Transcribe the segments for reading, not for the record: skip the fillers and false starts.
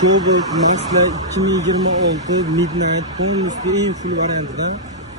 Cobalt Masla 2026 Midnight polностью eng full variantida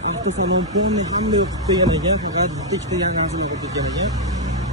avtosalon polni hamma yo'qib degan ekan, faqat bitta ikkita yangisini qilib degan ekan.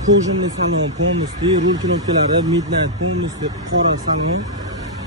Kojinli salon polностью, rul knopkalari Midnight polностью qora salon.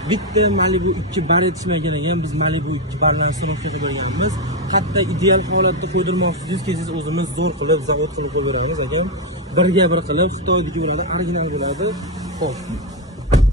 Bitta Malibu 2 bar yetishmagan ekan, biz Malibu 2 barlarni sinovga qilib berganmiz. Hatto ideal holatda qo'ydirmoqchisiz, siz o'zimiz zo'r qilib, zavod qilib qo'ydiramiz ekan. Birga bir qilib Xitoydagi bo'ladi, original bo'ladi. Xo'p.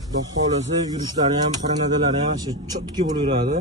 Xudo xolasa yurishlari ham, promenadalari ham shu chotki bo'lib yuradi.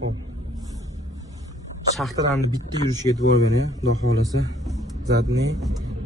Xo'p. Shaxtalarni bitta yurishiga e'tibor bering, xudo xolasa. Zadniy,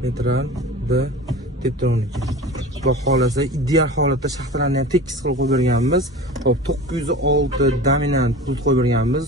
neytral, D, Teptronik. Xudo xolasa ideal holatda shaxtalarni ham tekis qilib qo'yib berganmiz. Xo'p, 906 dominant pult qo'yib berganmiz.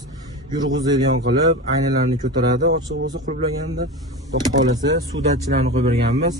Yurg'izadigan qilib, aynalarni ko'taradi, ochiq bo'lsa qulflaganda. Xudo xolasa suvdatchilarni qo'yib berganmiz.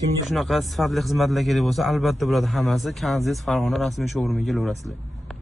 Kimga shunaqa sifatli xizmatlar kerak bo'lsa, albatta bo'ladi hammasi. Kanziz Farg'ona rasmiy showroomiga kelaverasizlar.